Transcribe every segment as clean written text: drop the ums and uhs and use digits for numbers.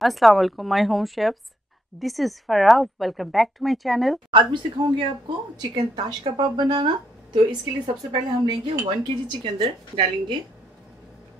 अस्सलाम वालेकुम my home chefs, this is Farah. Welcome back to my channel. आज मैं सिखाऊंगी आपको चिकन ताश कबाब बनाना। तो इसके लिए सबसे पहले हम लेंगे 1 kg चिकन, अंदर डालेंगे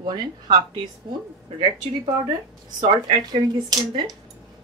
1.5 teaspoon red chilli powder, salt add करेंगे इसके अंदर,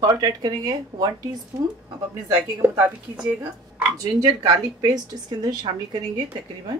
सॉल्ट ऐड करेंगे 1 टीस्पून, आप अपने जायके के मुताबिक कीजिएगा। जिंजर गार्लिक पेस्ट इसके अंदर शामिल करेंगे तकरीबन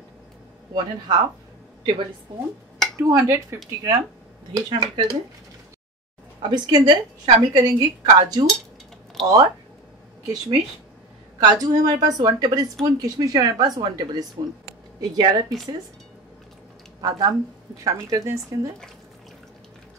1.5 टेबल स्पून। 250 ग्राम दही शामिल कर दें। अब इसके अंदर शामिल करेंगे काजू और किशमिश। काजू है हमारे पास 1 टेबल स्पून, किशमिश है हमारे पास 1 टेबल स्पून। 11 पीसेस बादाम शामिल कर दें इसके अंदर।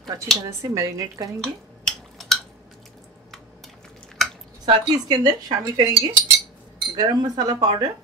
तो अच्छी तरह से मैरिनेट करेंगे। साथ ही इसके अंदर शामिल करेंगे गरम मसाला पाउडर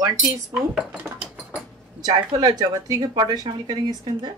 1 टीस्पून, जायफल और जावित्री का पाउडर शामिल करेंगे इसके अंदर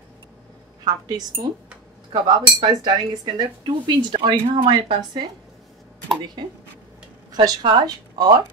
1/2 टीस्पून। कबाब स्पाइस डालेंगे इसके अंदर 2 पिंच। और यहाँ हमारे पास है, ये देखें, खसखस और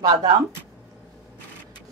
बादाम।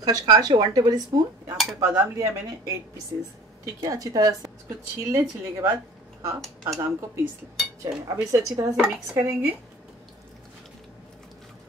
खसखस 1 टेबल स्पून, यहाँ पे बादाम लिया मैंने 8 पीसेस। ठीक है, अच्छी तरह से इसको छील लें। छीलने के बाद आप बादाम को पीस लें। चलिए अब इसे अच्छी तरह से मिक्स करेंगे।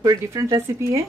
थोड़ी डिफरेंट रेसिपी है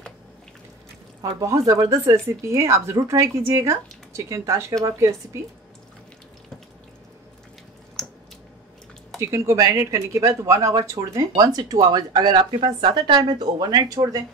और बहुत ज़बरदस्त रेसिपी है, आप ज़रूर ट्राई कीजिएगा चिकन ताश कबाब की रेसिपी। चिकन को मैरिनेट करने के बाद 1 आवर छोड़ दें, 1 से 2 आवर। अगर आपके पास ज़्यादा टाइम है तो ओवरनाइट छोड़ दें,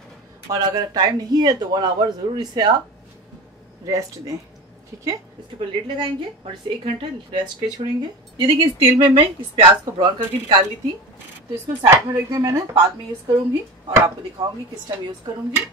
और अगर टाइम नहीं है तो 1 आवर ज़रूर इसे आप रेस्ट दें। ठीक है, इसके ऊपर लिड लगाएंगे और इसे 1 घंटा रेस्ट के छोड़ेंगे। ये देखिए, इस तेल में मैं इस प्याज को ब्राउन करके निकाल ली थी, तो इसको साइड में रख दें। मैंने बाद में यूज़ करूँगी और आपको दिखाऊंगी किस टाइम यूज़ करूँगी।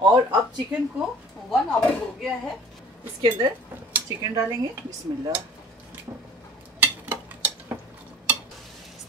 और अब चिकन को 1 आवर हो गया है, इसके अंदर चिकन डालेंगे। बिस्मिल्लाह।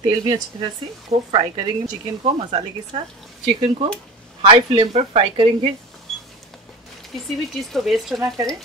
तेल भी अच्छी तरह से को फ्राई करेंगे चिकन को मसाले के साथ। चिकन को हाई फ्लेम पर फ्राई करेंगे, किसी भी चीज़ को वेस्ट ना करें।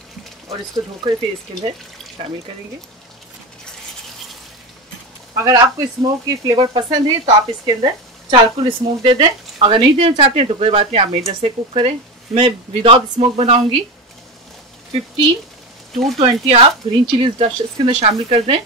और इसको धोकर फिर इसके अंदर शामिल करेंगे। अगर आपको स्मोक की फ्लेवर पसंद है तो आप इसके अंदर चारकोल स्मोक दे दें। अगर नहीं देना चाहते हैं तो कोई बात नहीं, आप मेजर से कुक करें। मैं विदाउट स्मोक बनाऊंगी। 15 to 20 आप ग्रीन चिली इसके अंदर शामिल कर दें,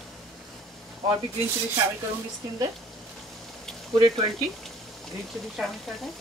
और भी ग्रीन चिली शामिल करूंगी इसके अंदर। पूरे 20 ग्रीन चिली शामिल कर दें।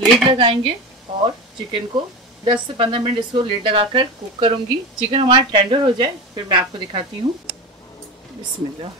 लीड लगाएंगे और चिकन को 10 से 15 मिनट इसको लीड लगाकर कुक करूंगी। चिकन हमारा टेंडर हो जाए फिर मैं आपको दिखाती हूँ। बिस्मिल्लाह।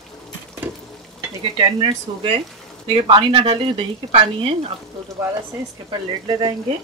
देखिए 10 मिनट्स हो गए। देखिए पानी ना डालें, जो दही के पानी है। अब तो दोबारा से इसके ऊपर लीड लगाएंगे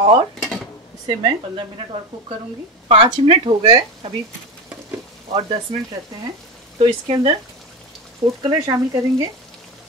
और इसे मैं 15 मिनट और कुक करूंगी। 5 मिनट हो गए अभी, और 10 मिनट रहते हैं। तो इसके अंदर फूड कलर शामिल करेंगे।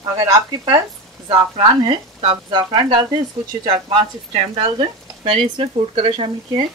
अगर आपके पास ज़ाफ़रान है तो आप ज़ाफ़रान डालते हैं, इसको 4-5 स्टेम डाल दें। मैंने इसमें फूड कलर शामिल किया है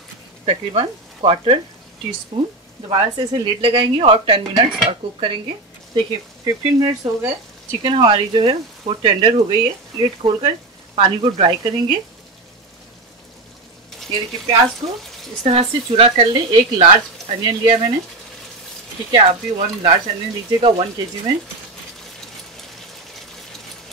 तकरीबन 1/4 टीस्पून। दोबारा से इसे लिड लगाएंगे और 10 मिनट्स और कुक करेंगे। देखिए 15 मिनट्स हो गए। चिकन हमारी जो है वो टेंडर हो गई है। लिड खोलकर पानी को ड्राई करेंगे। ये देखिए, प्याज को इस तरह से चूरा कर लें। 1 लार्ज अनियन लिया मैंने। ठीक है, आप भी 1 लार्ज अनियन लीजिएगा 1 kg में।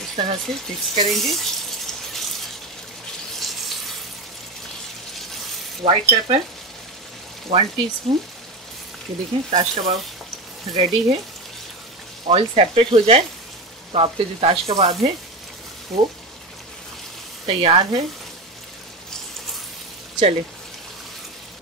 इस तरह से मिक्स करेंगे। White paper 1 teaspoon. ये देखिए, ताश कबाब रेडी है। ऑयल सेपरेट हो जाए तो आपके जो ताश कबाब है वो तैयार है। चले,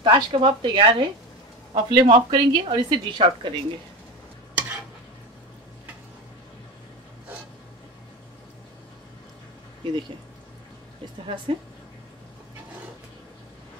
ताश कबाब तैयार है। और फ्लेम ऑफ करेंगे और इसे डिश आउट करेंगे। ये देखिए इस तरह से।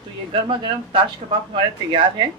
तो ये गर्मा गर्म ताश कबाब हमारे तैयार है।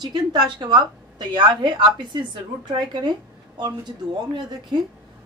चिकन ताश कबाब तैयार है। आप इसे ज़रूर ट्राई करें और मुझे दुआओं में याद रखें।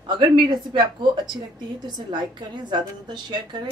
अगर मेरी रेसिपी आपको अच्छी लगती है तो इसे लाइक करें, ज़्यादा से ज़्यादा शेयर करें,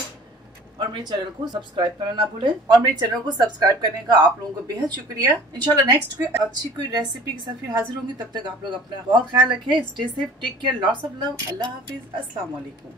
और मेरे चैनल को सब्सक्राइब करना ना भूलें। और मेरे चैनल को सब्सक्राइब करने का आप लोगों को बेहद शुक्रिया। इंशाल्लाह नेक्स्ट कोई अच्छी कोई रेसिपी के साथ फिर हाजिर होंगी। तब तक आप लोग अपना बहुत ख्याल रखें। Stay safe, take care, lots of love. अल्लाह हाफिज, अस्सलाम वालेकुम।